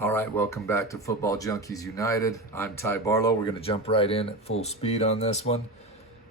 All right, welcome back to Football Junkies United. I'm Ty Barlow. We're going to jump right in at full speed on this one.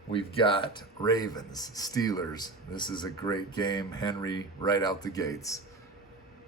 We've got Ravens, Steelers. This is a great game. Henry right out the gates,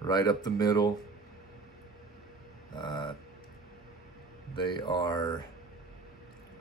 right up the middle. They are,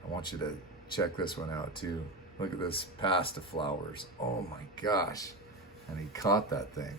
I want you to check this one out too. Look at this pass to Flowers. Oh my gosh. And he caught that thing.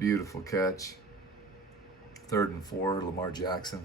Beautiful catch. 3rd and 4, Lamar Jackson.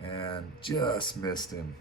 And just missed him.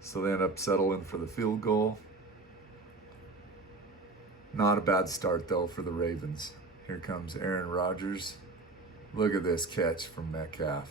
So they end up settling for the field goal. Not a bad start though for the Ravens. Here comes Aaron Rodgers. Look at this catch from Metcalf.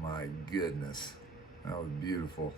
My goodness. That was beautiful.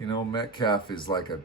You know, Metcalf is like a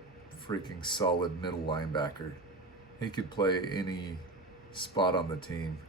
freaking solid middle linebacker. He could play any spot on the team.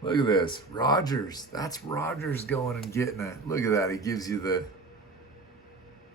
Look at this. Rodgers. That's Rodgers going and getting it. Look at that. He gives you the...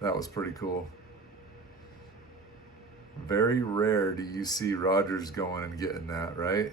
That was pretty cool. Very rare do you see Rodgers going and getting that, right?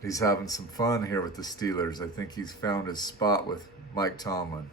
He's having some fun here with the Steelers. I think he's found his spot with Mike Tomlin.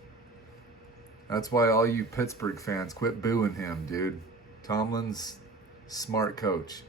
That's why all you Pittsburgh fans, quit booing him, dude. Tomlin's smart coach.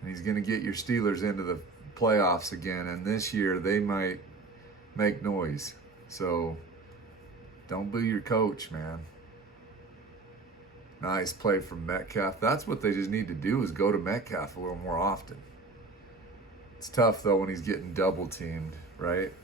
And he's going to get your Steelers into the playoffs again. And this year, they might make noise. So, don't boo your coach, man. Nice play from Metcalf. That's what they just need to do, is go to Metcalf a little more often. It's tough, though, when he's getting double-teamed, right?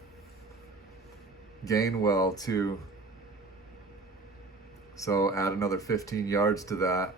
Gainwell, too. So, add another 15 yards to that.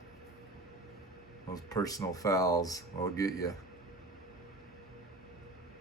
Those personal fouls will get you.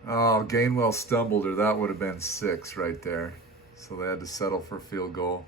Oh, Gainwell stumbled, or that would have been 6 right there. So they had to settle for a field goal.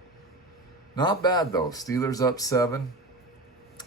Not bad, though. Steelers up 7.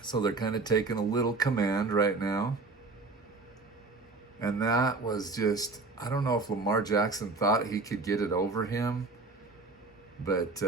So they're kind of taking a little command right now. And that was just, I don't know if Lamar Jackson thought he could get it over him, but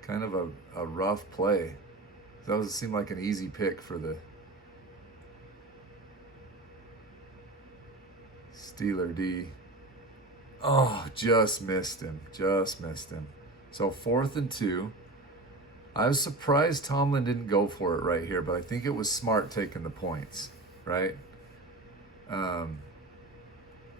kind of a rough play. That was, seemed like an easy pick for the Steeler D. Oh, just missed him. So 4th and 2. I was surprised Tomlin didn't go for it right here, but I think it was smart taking the points, right? And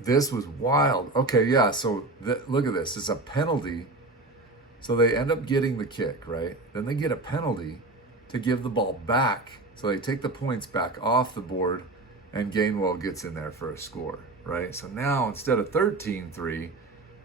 this was wild. Okay, yeah, so look at this. It's a penalty. So they end up getting the kick, right? Then they get a penalty to give the ball back. So they take the points back off the board, and Gainwell gets in there for a score, right? So now instead of 13-3,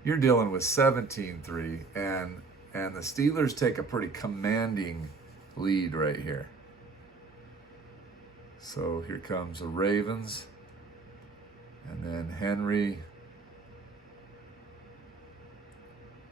you're dealing with 17-3, and the Steelers take a pretty commanding lead right here. So here comes the Ravens, and then Henry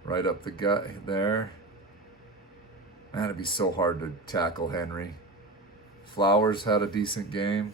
right up the gut there. Man, it'd be so hard to tackle Henry. Flowers had a decent game,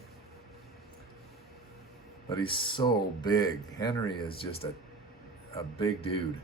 but he's so big. Henry is just a big dude.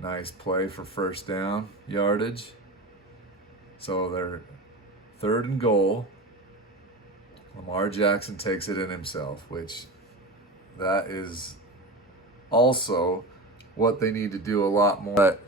Nice play for first down yardage. So they're 3rd and goal. Lamar Jackson takes it in himself, which that is also what they need to do a lot more. But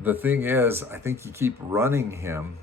the thing is, I think you keep running him,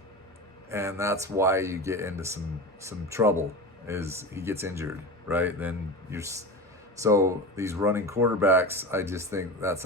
and that's why you get into some trouble, is he gets injured, right? Then so these running quarterbacks, I just think it's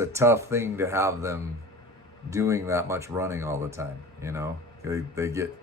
a tough thing to have them doing that much running all the time, you know? They get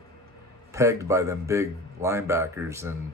pegged by them big linebackers, and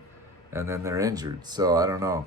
then they're injured. So I don't know.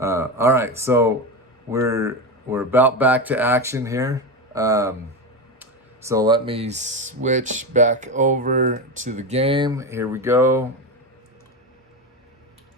All right, so we're about back to action here. So let me switch back over to the game. Here we go.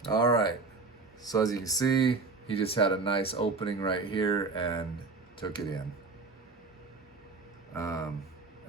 All right. So as you can see, he just had a nice opening right here and took it in. And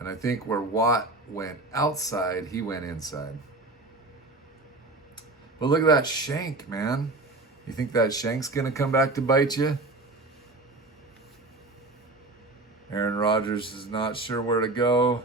I think where Watt went outside, he went inside. But look at that shank, man. You think that shank's going to come back to bite you? Aaron Rodgers is not sure where to go.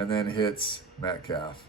and then hits Metcalf.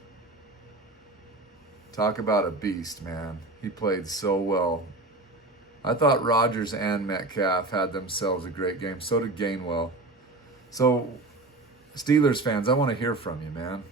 Talk about a beast, man. He played so well. I thought Rodgers and Metcalf had themselves a great game. So did Gainwell. So, Steelers fans, I want to hear from you, man.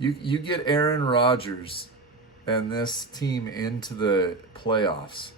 You get Aaron Rodgers and this team into the playoffs.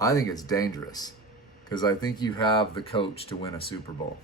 I think it's dangerous because I think you have the coach to win a Super Bowl.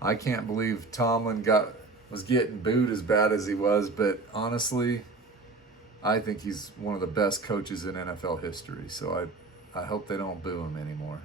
I can't believe Tomlin was getting booed as bad as he was, but honestly, I think he's one of the best coaches in NFL history. So I hope they don't boo him anymore.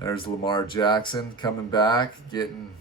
There's Lamar Jackson coming back, getting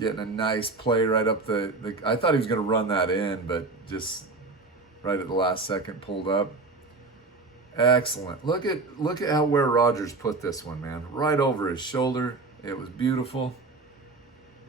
a nice play right up the I thought he was going to run that in, but just right at the last second pulled up. Excellent. Look at how where Rodgers put this one, man. Right over his shoulder. It was beautiful.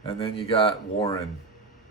And then you got Warren.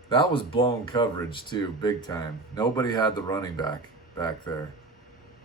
That was blown coverage too, big time. Nobody had the running back there.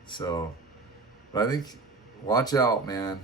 So, but I think, watch out, man.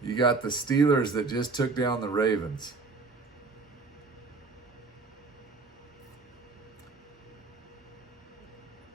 You got the Steelers that just took down the Ravens.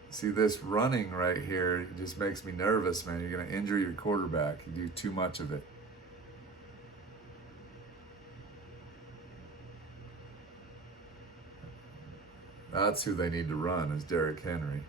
See, this running right here just makes me nervous, man. You're going to injure your quarterback. You do too much of it. That's who they need to run, is Derrick Henry.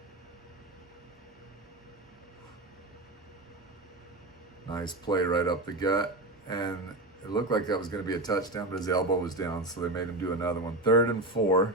Nice play right up the gut. And it looked like that was going to be a touchdown, but his elbow was down, so they made him do another one. 3rd and 4.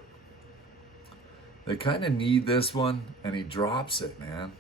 They kind of need this one, and he drops it, man.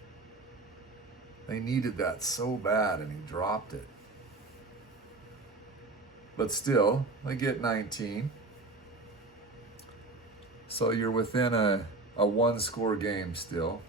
They needed that so bad, and he dropped it. But still, they get 19. So you're within a one-score game still.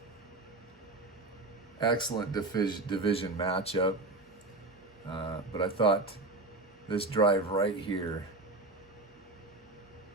Excellent division matchup. But I thought this drive right here,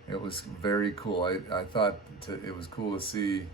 it was very cool. I thought it was cool to see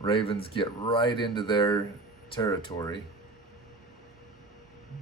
Ravens get right into their territory.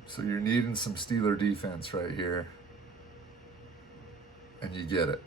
So you're needing some Steeler defense right here. And you get it.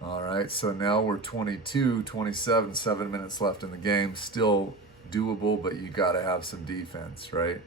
All right, so now we're 22-27, 7 minutes left in the game. Still doable, but you got to have some defense, right?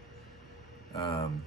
And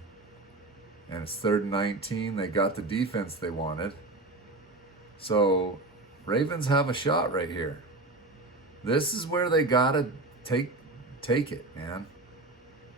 it's 3rd and 19. They got the defense they wanted. So Ravens have a shot right here. This is where they got to take it, man.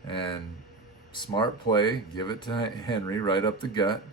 And smart play, give it to Henry right up the gut.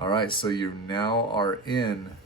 All right, so you now are in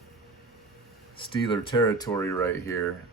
Steeler territory right here.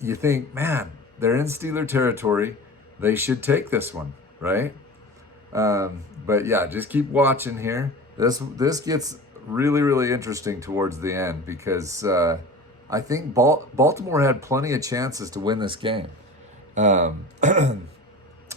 You think, man, they're in Steeler territory. They should take this one, right? But yeah, just keep watching here. This gets really, really interesting towards the end because I think Baltimore had plenty of chances to win this game. All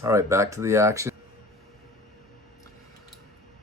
right, back to the action.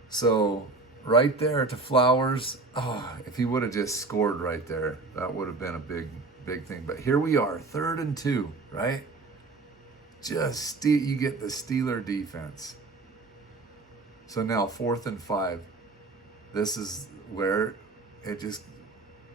So right there to Flowers. Oh, if he would have just scored right there, that would have been a big thing. But here we are, 3rd and 2, right? Just you get the Steeler defense. So now 4th and 5. This is where it just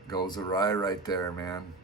goes awry right there, man.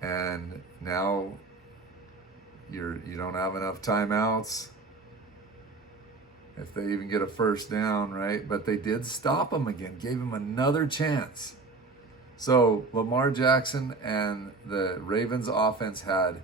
And now you don't have enough timeouts. If they even get a first down, right? But they did stop him again, gave him another chance. So Lamar Jackson and the Ravens offense had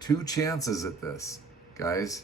2 chances at this, guys.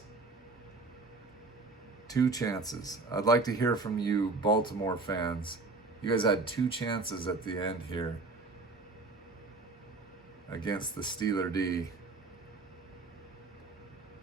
2 chances. I'd like to hear from you, Baltimore fans. You guys had 2 chances at the end here against the Steeler D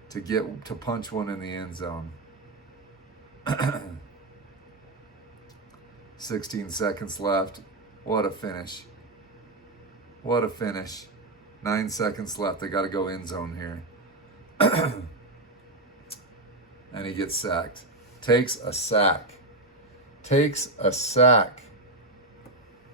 to punch one in the end zone. 16 seconds left. What a finish. What a finish. 9 seconds left. They got to go end zone here. And he gets sacked. Takes a sack.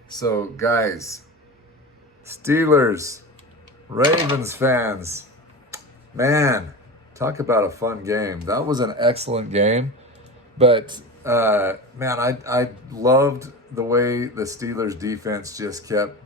So, guys, Steelers Ravens fans, man, talk about a fun game. That was an excellent game. But, man, I loved the way the Steelers defense just kept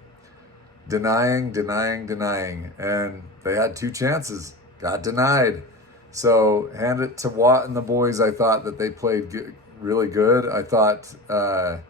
denying. And they had 2 chances, got denied. So hand it to Watt and the boys. I thought that they played really good. I thought the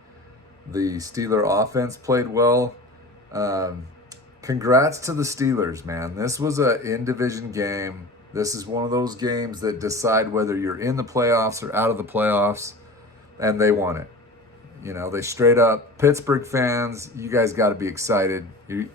Steeler offense played well. Congrats to the Steelers, man. This was an in-division game. This is one of those games that decide whether you're in the playoffs or out of the playoffs, and they won it. You know, they straight up, Pittsburgh fans, you guys got to be excited. You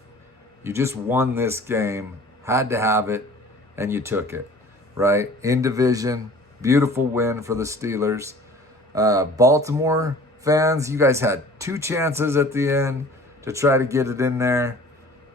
just won this game, had to have it, and you took it, right? In division, beautiful win for the Steelers. Baltimore fans, you guys had 2 chances at the end to try to get it in there.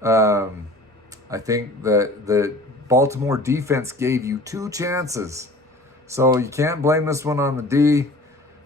I think the Baltimore defense gave you 2 chances. So you can't blame this one on the D.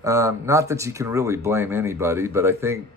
Not that you can really blame anybody, but I think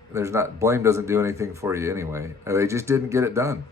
blame doesn't do anything for you anyway. They just didn't get it done.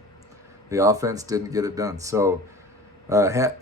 The offense didn't get it done. So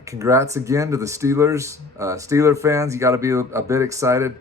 congrats again to the Steelers. Steeler fans, you got to be a bit excited.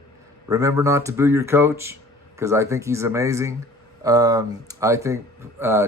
Remember not to boo your coach, because I think he's amazing. I think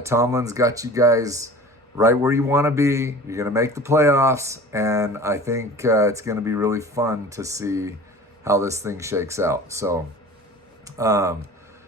Tomlin's got you guys right where you want to be. You're going to make the playoffs, and I think it's going to be really fun to see how this thing shakes out. So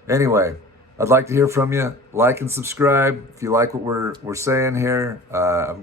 anyway, I'd like to hear from you. Like and subscribe if you like what we're saying here.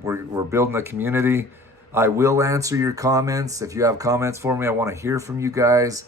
We're building a community. I will answer your comments. If you have comments for me, I want to hear from you guys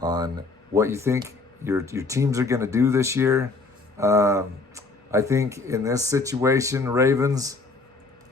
on what you think your teams are going to do this year. I think in this situation, Ravens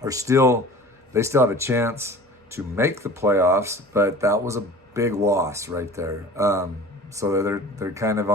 they still have a chance to make the playoffs, but that was a big loss right there. So they're kind of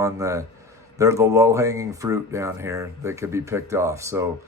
they're the low-hanging fruit down here that could be picked off. So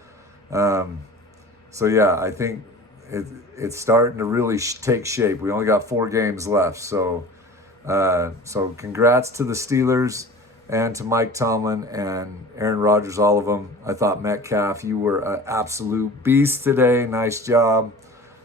yeah, I think it's starting to really take shape. We only got 4 games left. So congrats to the Steelers and to Mike Tomlin and Aaron Rodgers, all of them. I thought Metcalf, you were an absolute beast today. Nice job.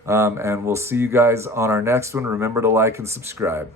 And we'll see you guys on our next one. Remember to like and subscribe.